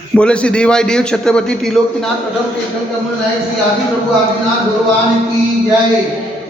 बोले श्री देवाय देव छत्रपति त्रिलोकीनाथ प्रथम कीर्तन कमल नायक श्री आदि प्रभु आदिनाथ भगवान की जय।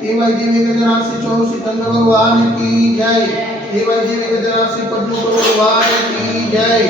देवाय देव गजराज श्री चौर सितंग भगवान की जय। देवाय देव गजराज श्री पद्म भगवान की जय।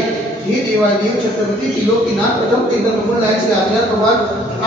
हे देवाय देव छत्रपति त्रिलोकीनाथ प्रथम कीर्तन कमल नायक श्री आदिनाथ भगवान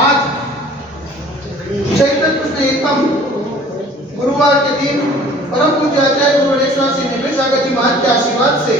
आज चैत्र कृष्ण एकम गुरुवार के दिन परम पूज्य आचार्य गुरुदेव श्री निर्मल सागर जी महाराज के आशीर्वाद से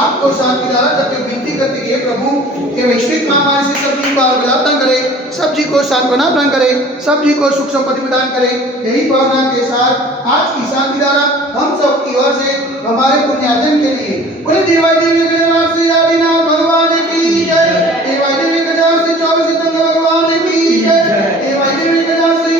आपको शांति द्वारा करके विनती करते कि प्रभु के वैश्विक महामारी से सब जी को आरोग्य करे, सब जी को सांत्वना प्रदान करे, सब जी को सुख संपत्ति प्रदान करे। यही भावना के साथ आज की शांति द्वारा हम सब की ओर से हमारे पुण्यार्जन के लिए बोले देवाय देवी गजराज श्री आदिनाथ भगवान की जय। देवाय देवी गजराज श्री चौर सितंग भगवान की जय। देवाय देवी गजराज श्री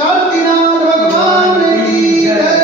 शांतिनाथ भगवान की जय।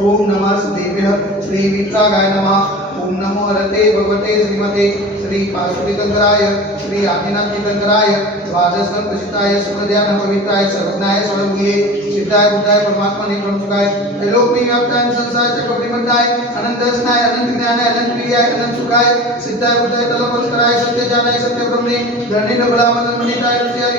ओम नमः सुदेव्य श्री वित्रागाय नमः। ओम नमो हरते भगवते श्रीमते श्री पार्श्वतीतंकराय श्री आदिनाथ तीतंकराय द्वादशकं प्रसिद्धाय सुखदयाय पवित्राय सर्वज्ञाय सर्वज्ञे सिद्धाय बुद्धाय परमात्मने ब्रह्मसुखाय त्रैलोक में व्याप्ताय संसार चक्रवर्तीमताय अनंतस्नाय अनंत ज्ञानाय अनंत क्रियाय अनंत सुखाय सिद्धाय बुद्धाय तलपंकराय सत्य ज्ञानाय सत्य ब्रह्मणे धरणी डबला मदन मणिताय ऋषियादि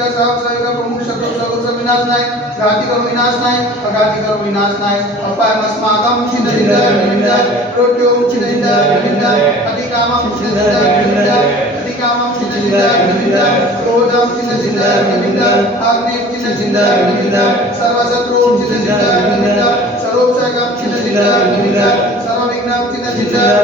का साहब साहिब प्रमुख शब्द सब विनाशनाय घाति करो विनाशनाय अघाति करो विनाशनाय अपाय अस्माकं चिन्तिताय विनिंदाय प्रोट्योम चिन्तिताय विनिंदाय अधिकामं चिन्तिताय विनिंदाय अधिकामं चिन्तिताय विनिंदाय क्रोधं चिन्तिताय विनिंदाय अग्निं चिन्तिताय विनिंदाय सर्वशत्रुं चिन्तिताय विनिंदाय सर्वोपसर्गं चिन्तिताय विनिंदाय सर्वविघ्नं चिन्तिताय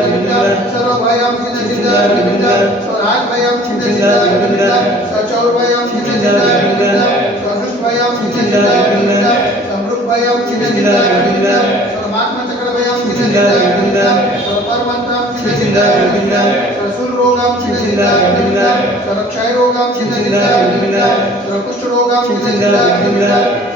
विनिंदाय सर्वभयं चिन्तिताय विनिंदाय स्वराजभयं चिन्तिताय विनिंदाय सचौरभयं चिन्तिताय विनिंदाय स्वदुष्टभयं चिन्तिताय विनिंदाय समृद्धभयं चिन्तिताय विनिंदाय सर्वात्मचक्रभयं चिन्तिताय विनिंदाय सर्वपरमन्त्रं चिन्तिताय विनिंदाय सर्वशूलरोगं चिन्तिताय विनिंदाय सर्वक्षयरोगं चिन्तिताय विनिंदाय सर्वकुष्ठरोगं चिन्तिताय विनिंदाय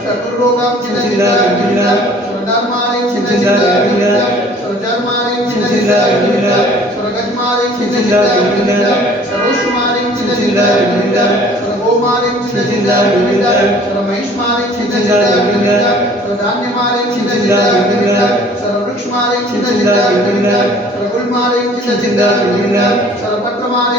सर्वरोगं चिन्तिताय विनिंदाय सर्वधर्माणि चिन्तिताय विनिंदाय सर्वजर्माणि चिन्तिताय विनिंदाय सर्वगजमाणि चिन्तिताय विनिंदाय सर्वोष्माणि चिन्तिताय विनिंदाय सर्वगोमाणि चिन्तिताय विनिंदाय सर्वमहिष्माणि चिन्तिताय विनिंदाय सर्वधान्यमाणि चिन्तिताय विनिंदाय सर्ववृक्षमाणि चिन्तिताय विनिंदाय सर्वगुल्माणि चिन्तिताय विनिंदाय सर्वपत्रमाणि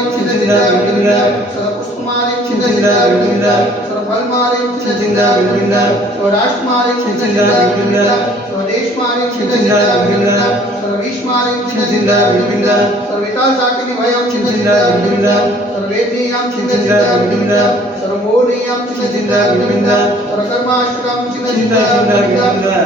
चिन्तिताय विनिंदाय सर्वपुष्पमाणि चिन्तिताय विनिंदाय सर्वफलमाणि चिन्तिताय विनिंदाय सर्वराष्ट्रमाणि चिन्तिताय विनिंदाय सर्वदेशमाणि चिन्तिताय विनिंदाय सर्वविश्वमाणि चिन्तिताय विनिंदाय सर्ववितासाकिनि भयं चिन्तिताय विनिंदाय सर्वेदीयं चिन्तिताय विनिंदाय सर्वमोदीयं चिन्तिताय विनिंदाय सर्वकर्माष्टकं चिन्तिताय विनिंदाय।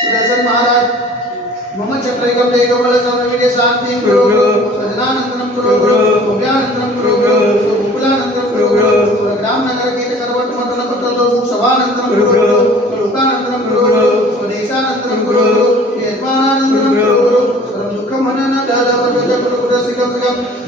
सुदर्शन महाराज मम चक्रैकं दैवबल समविदे शान्तिं कुरु सजनानन्दनं कुरु पुण्यानन्दनं कुरु गोकुलानन्दनं कुरु ग्रामनगर गीत करवटमतन पत्रतो सभानन्दनं कुरु लोकानन्दनं कुरु स्वदेशानन्दनं कुरु यजमानानन्दनं कुरु सर्वदुःखमनन दादापरवच कुरुकुरसिकं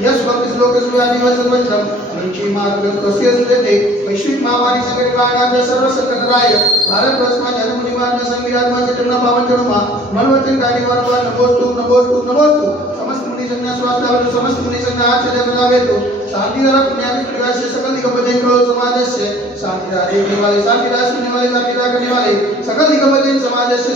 यश भक्ति श्लोक सुयानि वसवज्रम रुचि मार्गं कस्य सुदते वैश्विक महामारी संकट काळात सर्व संकटराय भारत वर्षमा जन्म निवारण संविधान चटना पावन चरणमा मनवचन कार्य वारंवार नमोस्तु नमोस्तु नमोस्तु समस्त मुनि संज्ञा स्वास्थ्य समस्त मुनि संज्ञा आचार्य बनावेतो शांति द्वारा पुण्यादि प्रकाश से सकल दिग्गज करो समाज से शांति द्वारा देखने वाले शांति द्वारा सुनने वाले शांति द्वारा करने वाले सकल दिग्गज समाज से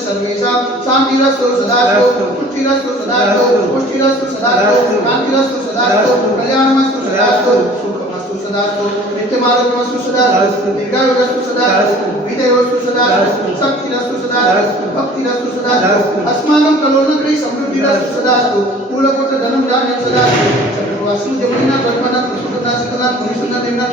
सर्वेशा शांति रस्तो सदा रस्तो पुष्टि रस्तो सदा रस्तो पुष्टि रस्तो सदा रस्तो शांति रस्तो सदा रस्तो कल्याणमस्तु सदा रस्तो सुखमस्तु सदा रस्तो नित्यमारोग्यमस्तु सदा रस्तो दीर्घायुरस्तु सदा रस्तो विजयोस्तु सदा रस्तो शक्तिरस्तु सदा रस्तो भक्तिरस्तु सदा रस्तो अस्माकं कलोनग्रही समृद्धिरस्तु सदा रस्तो कुलकोट धनं धान्यं सदा रस्तो वासु जमुना ब्रह्मनाथ कृष्णनाथ सिद्धनाथ मुनीश्वरनाथ देवनाथ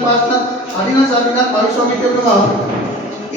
पासनाथ आदिनाथ साधनाथ महास्वामी के ब्रह्मा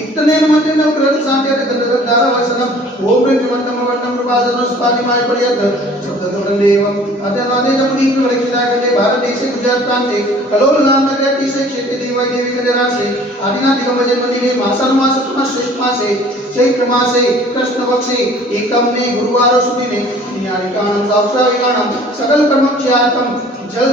इतने मंदिर में ग्रह शांति के दारा वचनम ओम ब्रह्मवंतम वंतम प्रभाजन स्पादि माय पर्यत शब्द देवम अतवादे जमुनी प्रवक्षिता के भारत देश गुजरात प्रांते कलोल नाम नगर की से क्षेत्र देवा देवी के राशि आदिनाथ दिगंबर मंदिर में मासन मास सुना श्रेष्ठ मासे चैत्र मासे कृष्ण पक्षे एकम में गुरुवार सुदी में नियारिकाणम सावसाविकाणम सकल कर्मक्षयार्थम जल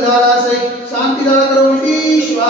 धारा से शांति धारा करो ईश्वा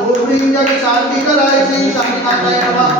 ओम ह्रीं जग शांति कराय से शांति नाथाय नमः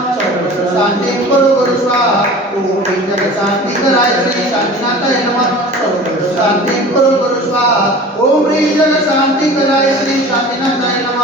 शांति करो गुरु स्वाहा ओम ह्रीं जग शांति कराय से शांति नाथाय नमः शांति करो गुरु स्वाहा ओम ह्रीं जग शांति कराय से शांति नाथाय नमः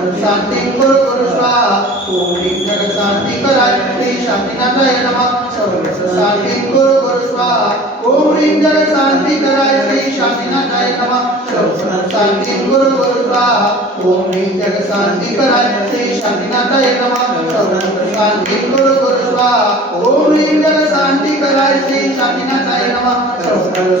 शांति गुरु गुरु स्वाहा ओम ह्रीं जगत शांति कराय श्री शांतिनाथाय नमः सर्वत्र शांति गुरु गुरु स्वाहा ओम ह्रीं जगत शांति कराय श्री शांतिनाथाय नमः सर्वत्र शांति गुरु गुरु स्वाहा ओम ह्रीं जगत शांति कराय श्री शांतिनाथाय नमः सर्वत्र शांति गुरु गुरु स्वाहा ओम ह्रीं जगत शांति कराय श्री शांतिनाथाय नमः सर्वत्र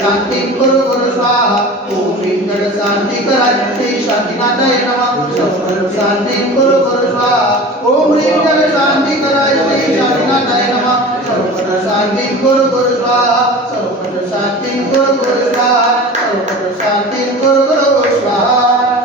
शांति गुरु गुरु स्वाहा ओम ह्रीं जगत शांति कराय श्री शांतिनाथाय नमः सर्वत्र शांति गुरु गुरु स्वाहा ओम ह्रीं जगत शांति कराय श्री शांतिनाथाय नमः सर्वत्र शांति गुरु गुरु स्वाहा सर्वत्र शांति गुरु गुरु स्वाहा सर्वत्र शांति गुरु गुरु स्वाहा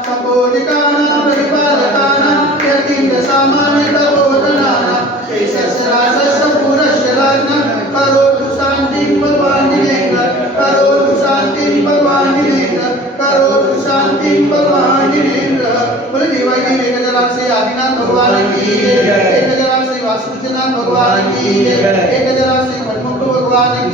सपोदिकानां परिपालकानां यतीन्द्र सामान्यतबोधनानां केशस्य राजस्य पुरस्य राज्ञः करोतु शान्तिं भगवान् जिनेन्द्र करोतु शान्तिं भगवान् जिनेन्द्र करोतु शान्तिं भगवान् जिनेन्द्र बोले देवाई एक हजार से आदिनाथ भगवान की जय एक हजार से वासुदेवनाथ भगवान की जय एक हजार से मनमुक्त भगवान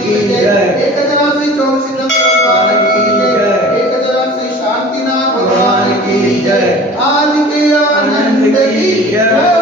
की जय एक हजार से चौसिद्ध भगवान की जय एक हजार से शांतिनाथ भगवान की जय आदि के आनंद की जय।